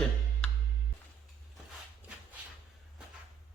wrenching.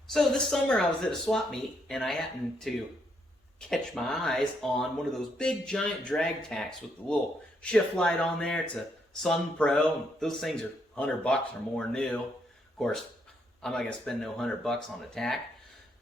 So this summer I was at a swap meet and I happened to catch my eyes on one of those big giant drag tachs with the little shift light on there. It's a Sun Pro. Those things are $100 or more new. Of course, I'm not gonna spend no $100 on a tach.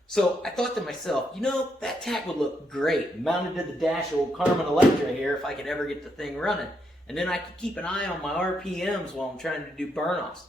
So I thought to myself, you know, that tach would look great mounted to the dash of old Carmen Electra here if I could ever get the thing running. And then I could keep an eye on my RPMs while I'm trying to do burn-offs.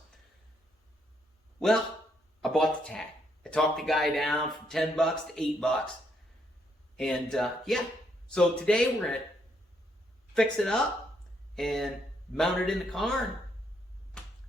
Well, I bought the tach. I talked the guy down from $10 to $8. And yeah, so today we're gonna fix it up and mount it in the car. And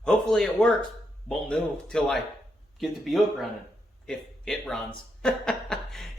hopefully it works. Won't know till I get the Buick running, if it runs.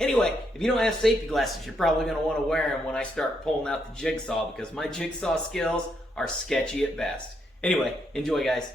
Anyway, if you don't have safety glasses, you're probably gonna want to wear them when I start pulling out the jigsaw, because my jigsaw skills are sketchy at best. Anyway, enjoy, guys.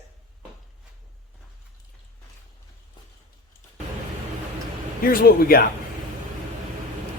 Here's what we got.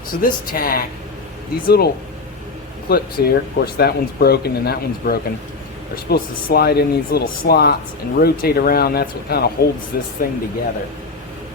So this tach, these little clips here, of course that one's broken and that one's broken, are supposed to slide in these little slots and rotate around. That's what kind of holds this thing together.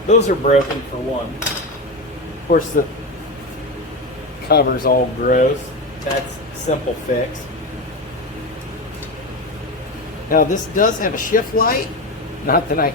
Those are broken for one. Of course the cover's all gross. That's a simple fix. Now this does have a shift light. Not that I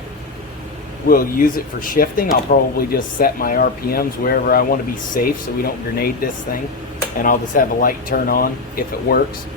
will use it for shifting. I'll probably just set my RPMs wherever I want to be safe so we don't grenade this thing. And I'll just have a light turn on if it works.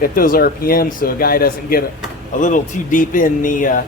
Get those RPMs so a guy doesn't get a little too deep in the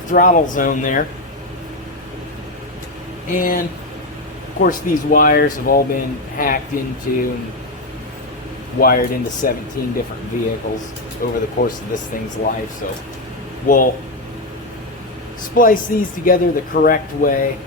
throttle zone there. And of course these wires have all been hacked into and wired into 17 different vehicles over the course of this thing's life. So we'll splice these together the correct way.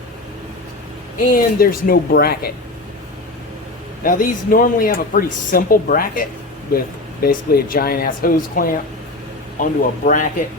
And there's no bracket. Now these normally have a pretty simple bracket with basically a giant ass hose clamp onto a bracket.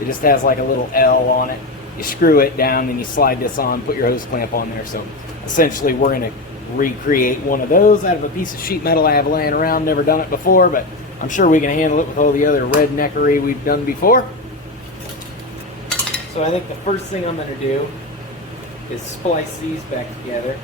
It just has like a little L on it. You screw it down and you slide this on, put your hose clamp on there. So essentially we're going to recreate one of those out of a piece of sheet metal I have laying around. Never done it before, but I'm sure we can handle it with all the other redneckery we've done before. So I think the first thing I'm going to do is splice these back together.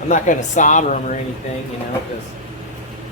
I'm not going to solder them or anything, you know, because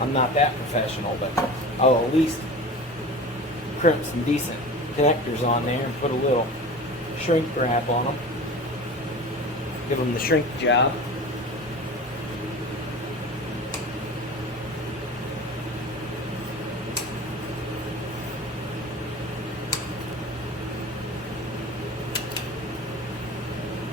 I'm not that professional, but I'll at least crimp some decent connectors on there and put a little shrink wrap on them. Give them the shrink job.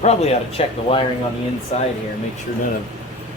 Probably ought to check the wiring on the inside here and make sure none of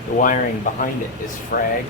the wiring behind it is fragged.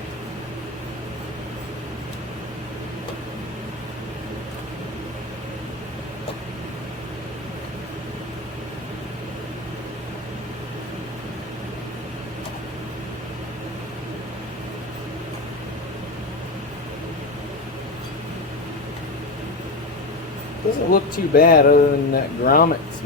Doesn't look too bad other than that grommet's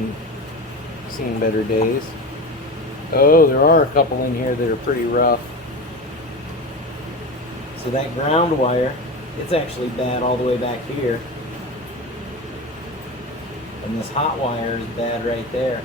seen better days. Oh, there are a couple in here that are pretty rough. So that ground wire, it's actually bad all the way back here. And this hot wire is bad right there.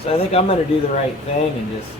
So I think I'm going to do the right thing and just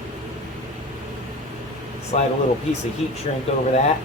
slide a little piece of heat shrink over that.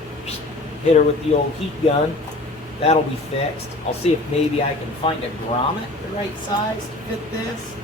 Hit her with the old heat gun. That'll be fixed. I'll see if maybe I can find a grommet the right size to fit this.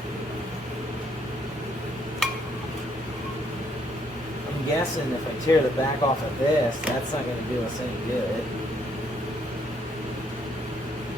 I'm guessing if I tear the back off of this, that's not going to do us any good.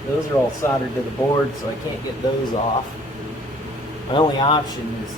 Those are all soldered to the board, so I can't get those off. My only option is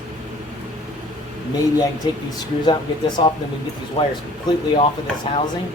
maybe I can take these screws out and get this off, and then we can get these wires completely off of this housing.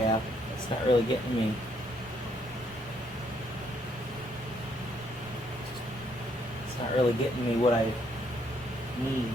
Yeah, it's not really getting me. It's not really getting me what I need.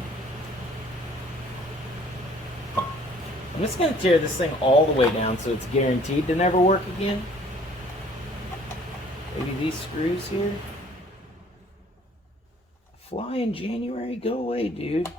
I'm just going to tear this thing all the way down so it's guaranteed to never work again. Maybe these screws here. Fly in January? Go away, dude.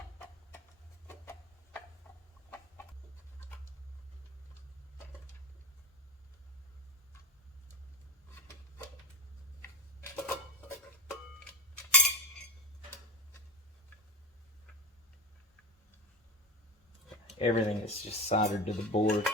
Everything is just soldered to the board.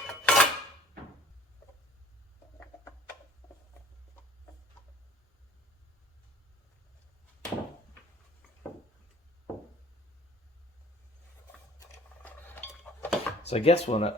So I guess my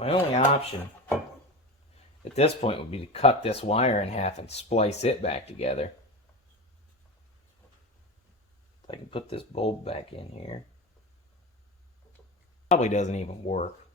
only option at this point would be to cut this wire in half and splice it back together. I can put this bulb back in here. Probably doesn't even work.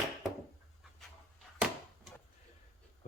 I'll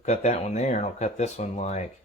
cut that one there, and I'll cut this one like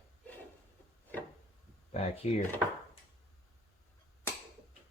back here.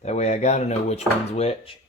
That way I gotta know which one's which.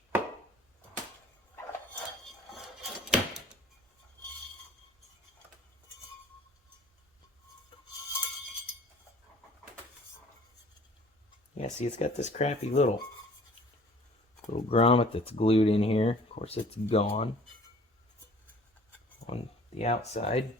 Yeah, see, it's got this crappy little grommet that's glued in here. Of course, it's gone on the outside.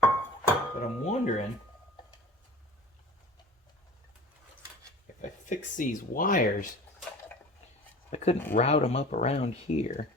But I'm wondering if I fix these wires, I couldn't route them up around here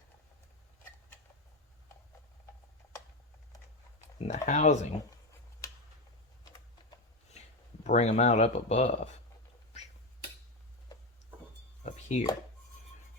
in the housing, bring them out up above. Up here.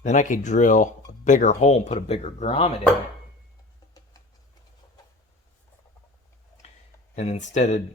Then I could drill a bigger hole and put a bigger grommet in it. And instead of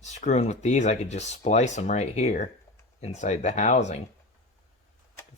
screwing with these, I could just splice them right here inside the housing.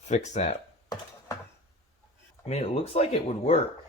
Fix that. I mean, it looks like it would work.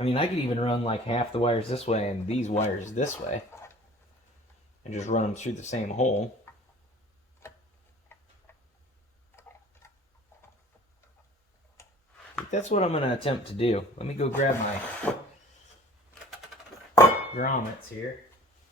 I mean, I could even run like half the wires this way and these wires this way. And just run them through the same hole. That's what I'm going to attempt to do. Let me go grab my grommets here.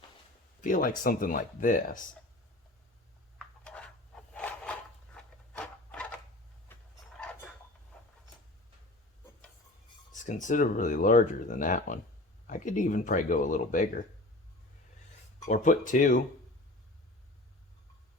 I feel like something like this. It's considerably larger than that one. I could even probably go a little bigger. Or put two.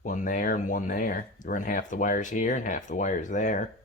One there and one there. Run half the wires here and half the wires there.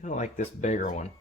Kind of like this bigger one.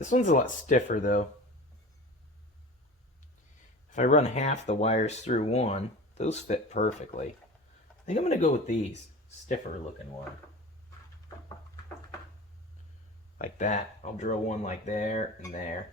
This one's a lot stiffer though. If I run half the wires through one, those fit perfectly. I think I'm going to go with these. Stiffer looking one. Like that. I'll drill one like there and there.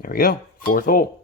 There we go. Fourth hole.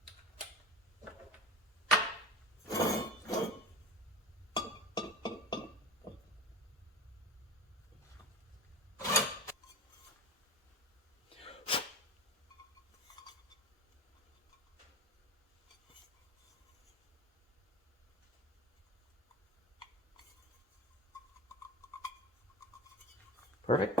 Perfect.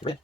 Ready?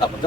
Up.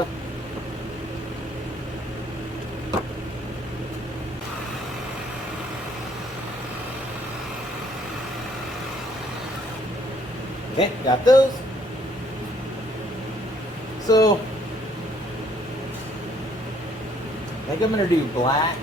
Okay, got those. So, I think I'm going to do black,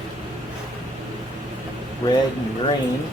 red, and green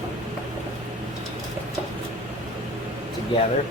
together.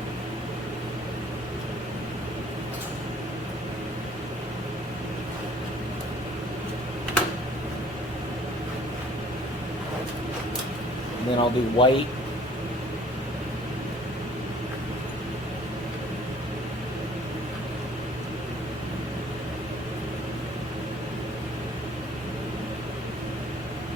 And then I'll do white.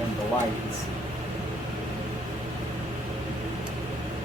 And the lights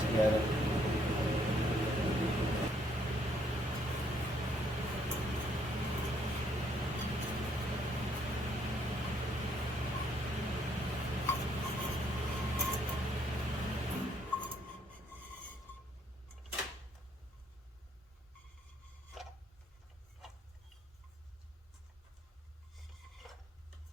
together.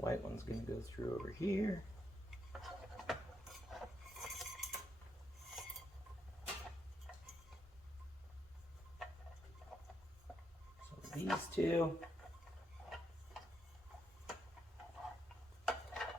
White one's going to go through over here. So these two.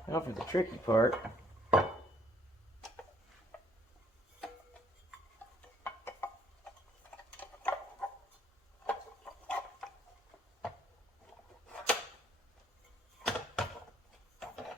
Now for the tricky part.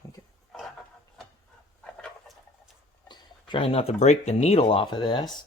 Okay. Trying not to break the needle off of this.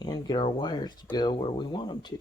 And get our wires to go where we want them to.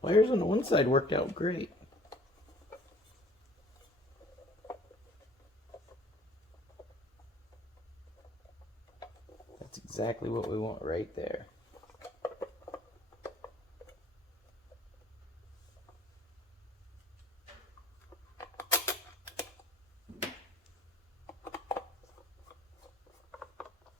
Wires on the one side worked out great. That's exactly what we want right there.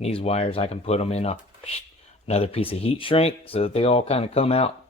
These wires, I can put them in another piece of heat shrink so that they all kind of come out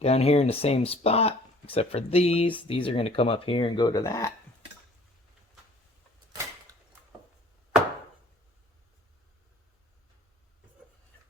down here in the same spot, except for these. These are going to come up here and go to that.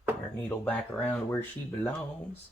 Our needle back around to where she belongs.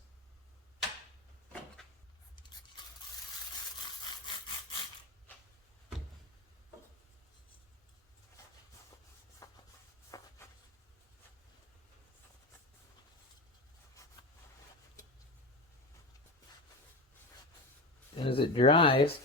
And as it dries,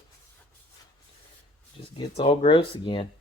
it just gets all gross again.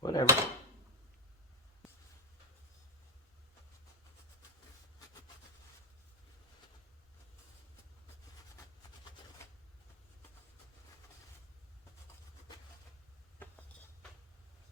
Whatever.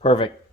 Perfect.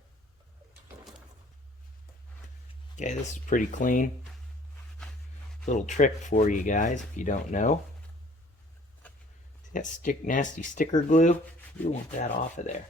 Okay, this is pretty clean. Little trick for you guys if you don't know. See that nasty sticker glue? You want that off of there.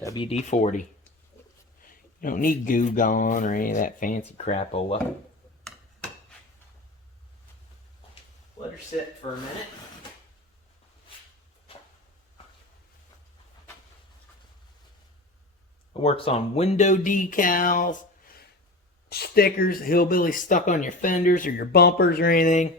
WD-40. You don't need Goo Gone or any of that fancy crapola. Let her sit for a minute. It works on window decals, stickers, hillbilly stuck on your fenders or your bumpers or anything.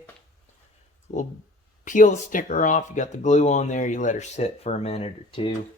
We'll peel the sticker off. You got the glue on there. You let her sit for a minute or two.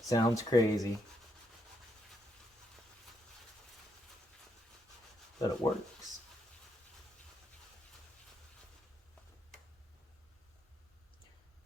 Sounds crazy, but it works.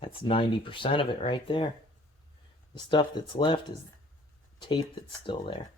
That's 90% of it right there. The stuff that's left is tape that's still there.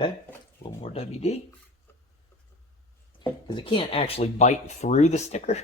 Okay, a little more WD. Because it can't actually bite through the sticker,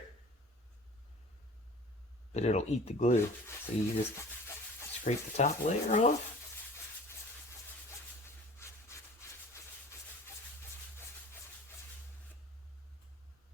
but it'll eat the glue. So you just scrape the top layer off.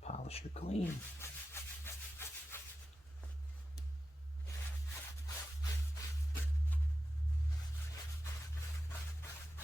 Polish her clean.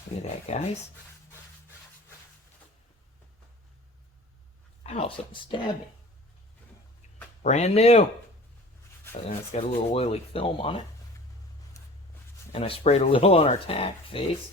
Look at that, guys. Ow, something stabbed me. Brand new. And it's got a little oily film on it. And I sprayed a little on our tack face.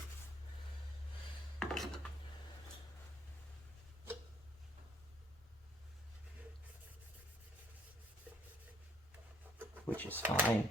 Which is fine.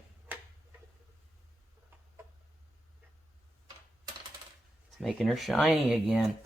It's making her shiny again.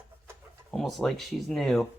Almost like she's new.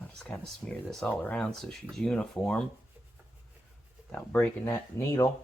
I'll just kind of smear this all around so she's uniform without breaking that needle.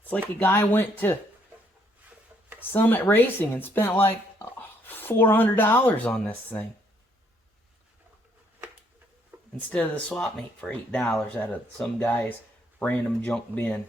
It's like a guy went to Summit Racing and spent like $400 on this thing. Instead of the swap meet for $8 out of some guy's random junk bin.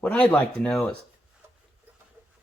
What I'd like to know is,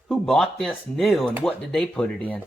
who bought this new and what did they put it in?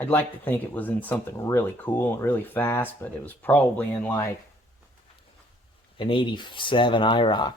I'd like to think it was in something really cool and really fast, but it was probably in like an 87 IROC.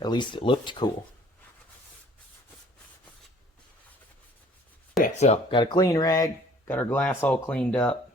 At least it looked cool. Okay, so got a clean rag. Got our glass all cleaned up.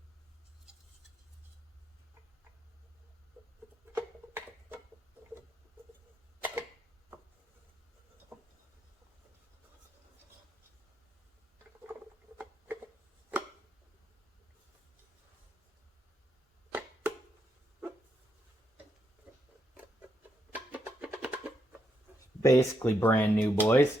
Basically brand new, boys.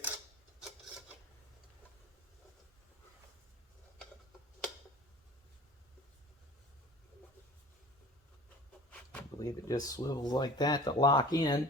I believe it just swivels like that to lock in.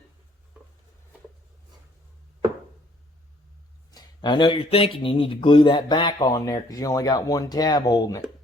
Now, I know what you're thinking, you need to glue that back on there because you only got one tab holding it.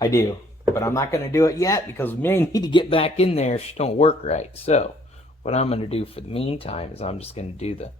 I do, but I'm not going to do it yet because we may need to get back in there if she don't work right. So what I'm going to do for the meantime is I'm just going to do the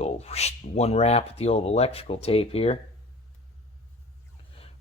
old one wrap with the old electrical tape here.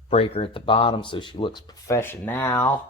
Break her at the bottom so she looks professional.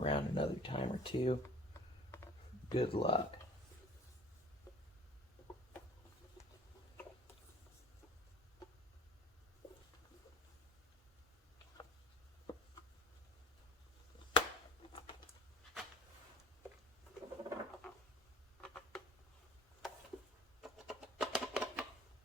Around another time or two. Good luck.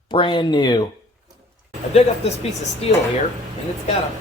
Brand new. I dug up this piece of steel here, and it's got a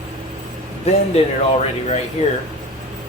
bend in it already right here.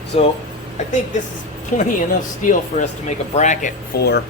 So I think this is plenty enough steel for us to make a bracket for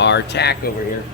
our tack over here.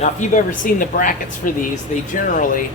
Now, if you've ever seen the brackets for these, they generally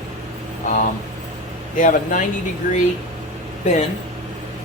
they have a 90-degree bend,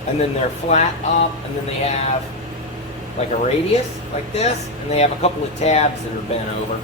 and then they're flat up, and then they have like a radius like this, and they have a couple of tabs that are bent over.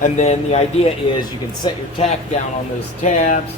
And then the idea is you can set your tack down on those tabs,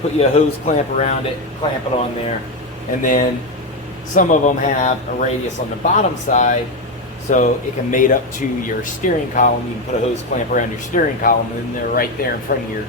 put you a hose clamp around it, clamp it on there, and then some of them have a radius on the bottom side, so it can mate up to your steering column. You can put a hose clamp around your steering column, and they're right there in front of your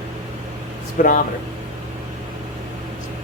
speedometer.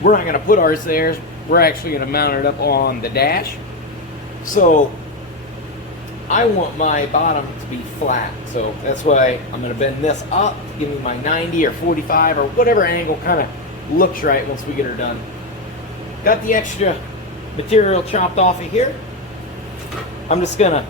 We're not going to put ours there. We're actually going to mount it up on the dash. So I want my bottom to be flat, so that's why I'm going to bend this up to give me my 90 or 45 or whatever angle kind of looks right once we get her done. Got the extra material chopped off of here. I'm just going to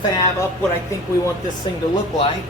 fab up what I think we want this thing to look like.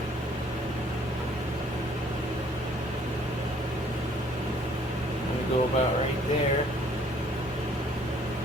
I'm going to go about right there.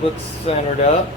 Looks centered up.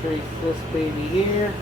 Trace this baby here.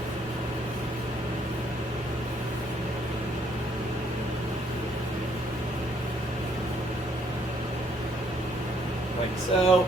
Like so.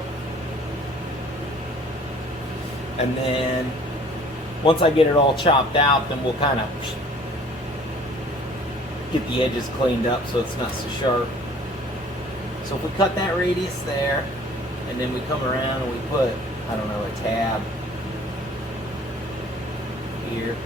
And then once I get it all chopped out, then we'll kind of get the edges cleaned up so it's not so sharp. So if we cut that radius there, and then we come around and we put, I don't know, a tab here.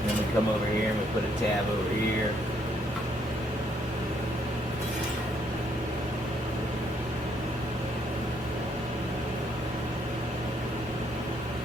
And then we come over here and we put a tab over here.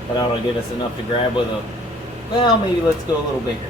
But that'll give us enough to grab with a, well, maybe let's go a little bigger.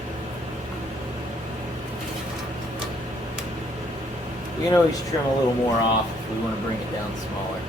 We can always trim a little more off if we want to bring it down smaller.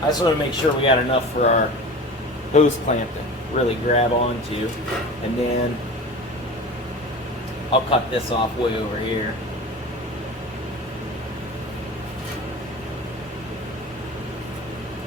I just want to make sure we got enough for our hose clamp to really grab onto. And then I'll cut this off way over here.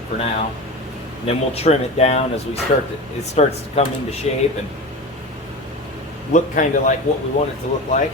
For now. And then we'll trim it down as we it starts to come into shape and look kind of like what we want it to look like.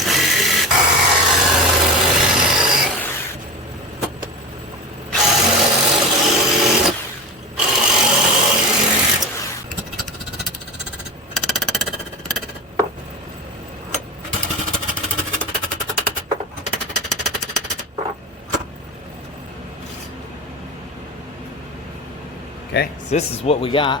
Okay, so this is what we got.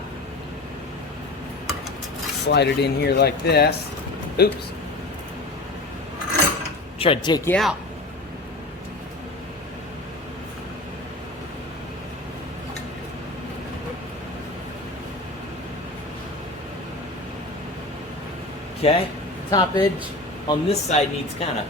Slide it in here like this. Oops. Try to take you out. Okay, top edge on this side needs kind of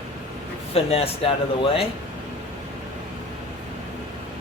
finessed out of the way.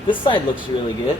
This side looks really good.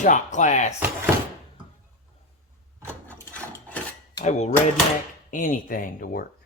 Shop class. I will redneck anything to work.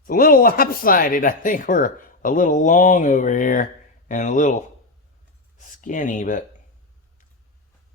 It's a little lopsided. I think we're a little long over here and a little skinny, but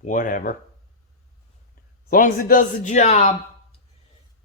whatever. As long as it does the job,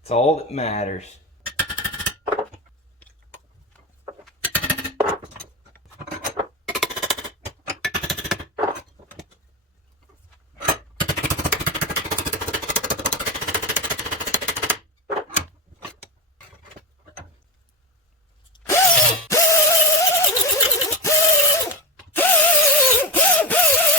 it's all that matters.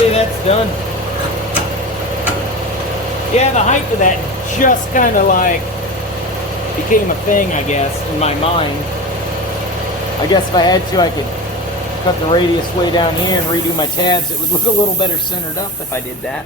That's done. Yeah, the height of that just kind of like became a thing, I guess, in my mind. I guess if I had to, I could cut the radius way down here and redo my tabs. It would look a little better centered up if I did that.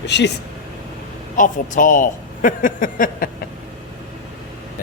But she's awful tall. It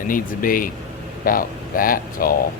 needs to be about that tall.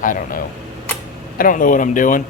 I don't know. I don't know what I'm doing.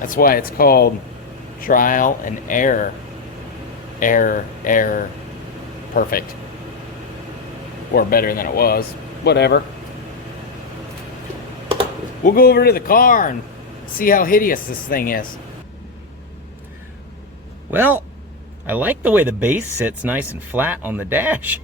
That's why it's called trial and error. Error, error, perfect. Or better than it was. Whatever. We'll go over to the car and see how hideous this thing is. Well, I like the way the base sits nice and flat on the dash.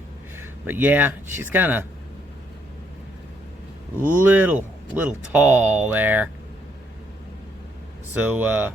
But yeah, she's kind of little tall there. So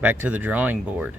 back to the drawing board.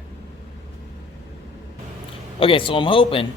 Okay, so I'm hoping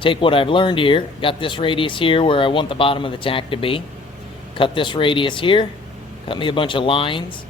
take what I've learned here, got this radius here where I want the bottom of the tach to be, cut this radius here, cut me a bunch of lines,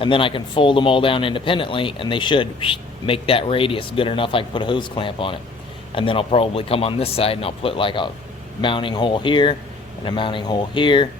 and then I can fold them all down independently and they should make that radius good enough I can put a hose clamp on it. And then I'll probably come on this side and I'll put like a mounting hole here and a mounting hole here.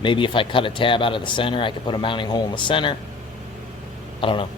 Maybe if I cut a tab out of the center, I could put a mounting hole in the center. I don't know.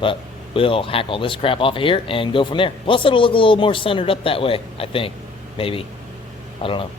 But we'll hack all this crap off of here and go from there. Plus it'll look a little more centered up that way, I think. Maybe. I don't know.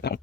Go.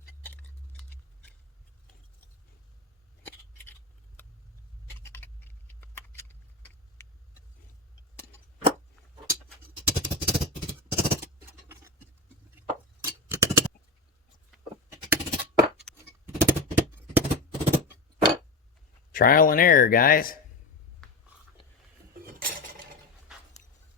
Trial and error, guys.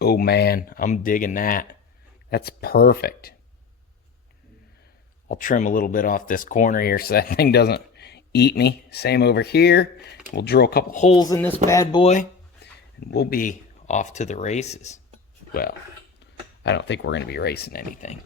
Oh man, I'm digging that. That's perfect. I'll trim a little bit off this corner here so that thing doesn't eat me. Same over here. We'll drill a couple holes in this bad boy and we'll be off to the races. Well, I don't think we're going to be racing anything.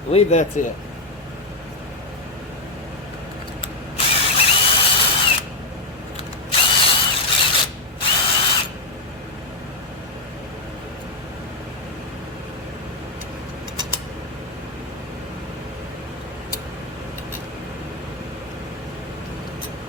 I believe that's it.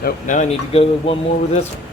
Nope, now I need to go one more with this one.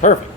Perfect.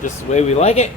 Just the way we like it.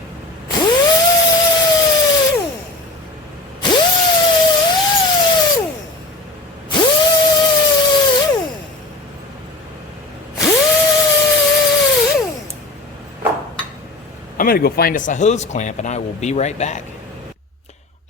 I'm going to go find us a hose clamp and I will be right back.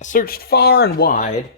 I searched far and wide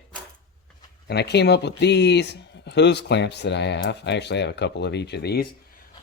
and I came up with these hose clamps that I have. I actually have a couple of each of these.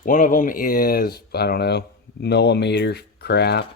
One of them is, I don't know, millimeter crap.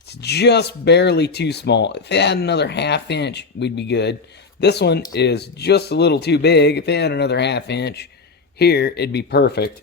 It's just barely too small. If they had another 1/2 inch, we'd be good. This one is just a little too big. If they had another 1/2 inch here, it'd be perfect.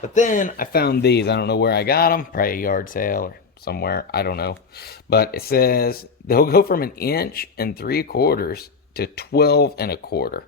But then I found these. I don't know where I got them. Probably a yard sale or somewhere. I don't know. But it says they'll go from 1 3/4 inches to 12 1/4.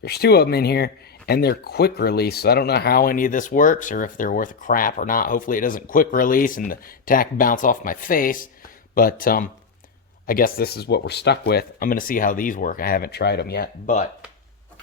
There's 2 of them in here, and they're quick release. So I don't know how any of this works or if they're worth a crap or not. Hopefully it doesn't quick release and the tack bounce off my face. But I guess this is what we're stuck with. I'm going to see how these work. I haven't tried them yet, but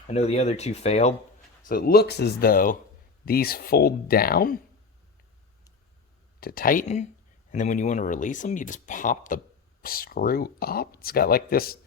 I know the other 2 failed. So it looks as though these fold down to tighten, and then when you want to release them, you just pop the screw up. It's got like this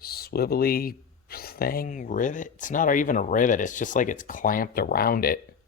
swivelly thing, rivet. It's not even a rivet, it's just like it's clamped around it.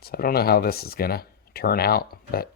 So I don't know how this is gonna turn out, but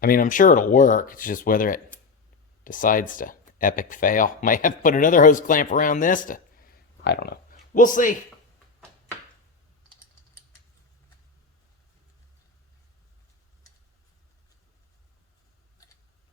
I mean, I'm sure it'll work. It's just whether it decides to epic fail. Might have to put another hose clamp around this to, I don't know. We'll see.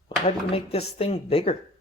Well, how do you make this thing bigger?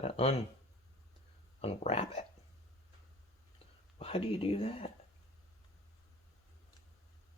Gotta unwrap it. Well, how do you do that?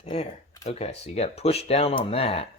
There. Okay, so you gotta push down on that.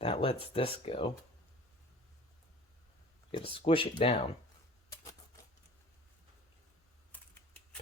That lets this go. You gotta squish it down.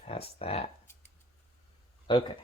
Past that. Okay.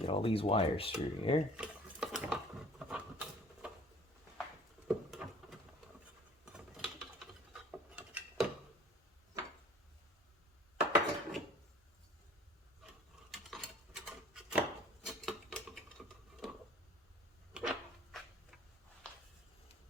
Get all these wires through here.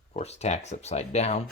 Of course, tack's upside down.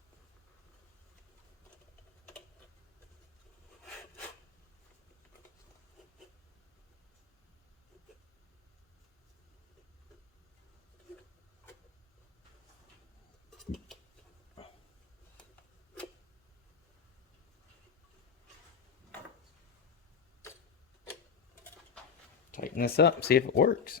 Tighten this up, see if it works.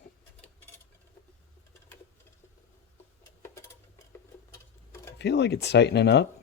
I feel like it's tightening up.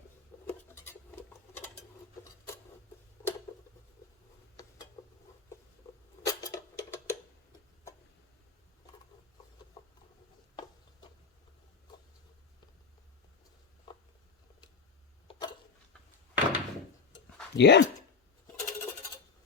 Yeah,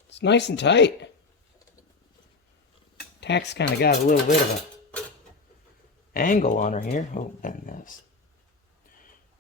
it's nice and tight. Tack's kind of got a little bit of a angle on her here. Oh, bend this.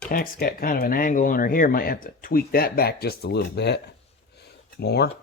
Tack's got kind of an angle on her here. Might have to tweak that back just a little bit more.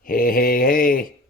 Hey, hey, hey.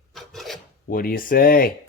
What do you say?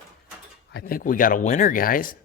I think we got a winner, guys.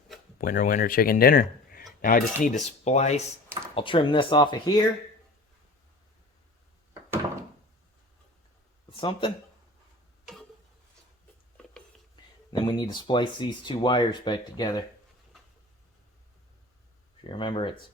Winner, winner, chicken dinner. Now I just need to splice. I'll trim this off of here. Something. Then we need to splice these 2 wires back together. If you remember, it's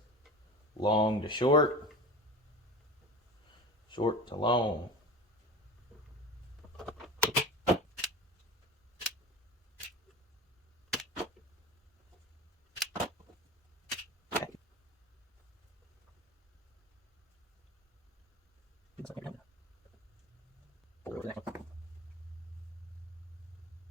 long to short, short to long.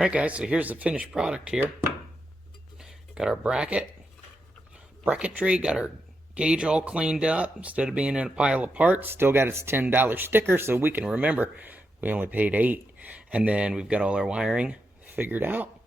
Alright guys, so here's the finished product here. Got our bracketry, got our gauge all cleaned up. Instead of being in a pile of parts, still got its $10 sticker so we can remember we only paid $8. And then we've got all our wiring figured out.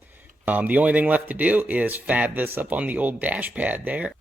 The only thing left to do is fab this up on the old dash pad there.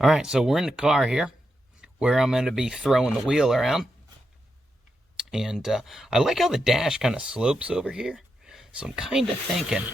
Alright, so we're in the car here where I'm going to be throwing the wheel around. And I like how the dash kind of slopes over here. So I'm kind of thinking,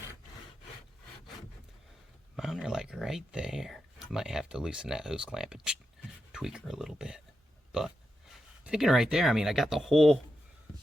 mount her like right there. Might have to loosen that hose clamp and tweak her a little bit. But thinking right there, I mean, I got the whole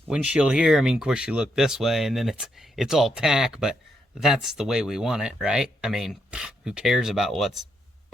windshield here. I mean, of course you look this way and then it's all tack, but that's the way we want it, right? I mean, who cares about what's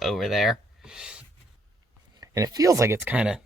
over there? And it feels like it's kind of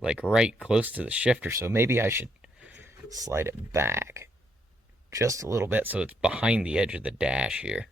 like right close to the shifter, so maybe I should slide it back just a little bit so it's behind the edge of the dash here.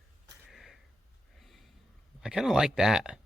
I kind of like that.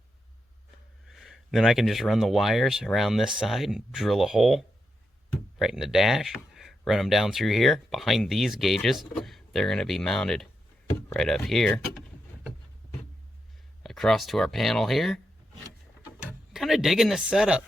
Then I can just run the wires around this side and drill a hole right in the dash, run them down through here behind these gauges. They're going to be mounted right up here across to our panel here. Kind of digging this setup.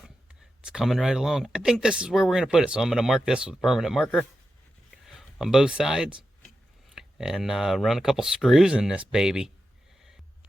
It's coming right along. I think this is where we're going to put it, so I'm going to mark this with a permanent marker on both sides and run a couple screws in this baby.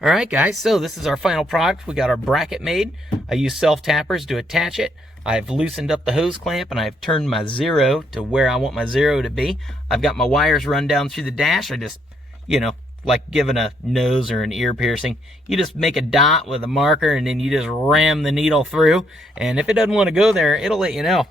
Alright guys, so this is our final product. We got our bracket made. I used self-tappers to attach it. I've loosened up the hose clamp and I've turned my zero to where I want my zero to be. I've got my wires run down through the dash. I just, you know, like giving a nose or an ear piercing. You just make a dot with a marker and then you just ram the needle through. And if it doesn't want to go there, it'll let you know.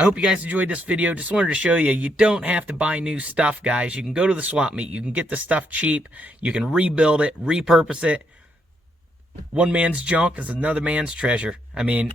I hope you guys enjoyed this video. Just wanted to show you, you don't have to buy new stuff, guys. You can go to the swap meet. You can get the stuff cheap. You can rebuild it, repurpose it. One man's junk is another man's treasure. I mean,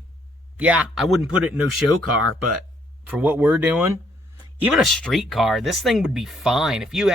yeah, I wouldn't put it in no show car, but for what we're doing, even a street car, this thing would be fine. If you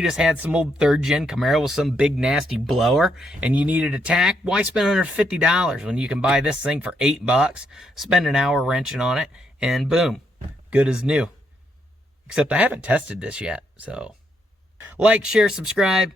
just had some old 3rd gen Camaro with some big nasty blower and you needed a tack, why spend $150 when you can buy this thing for $8, spend an hour wrenching on it, and boom, good as new. Except I haven't tested this yet, so. Like, share, subscribe,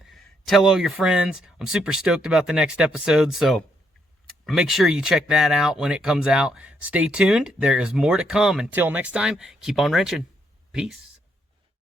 tell all your friends. I'm super stoked about the next episode, so make sure you check that out when it comes out. Stay tuned. There is more to come. Until next time, keep on wrenching. Peace.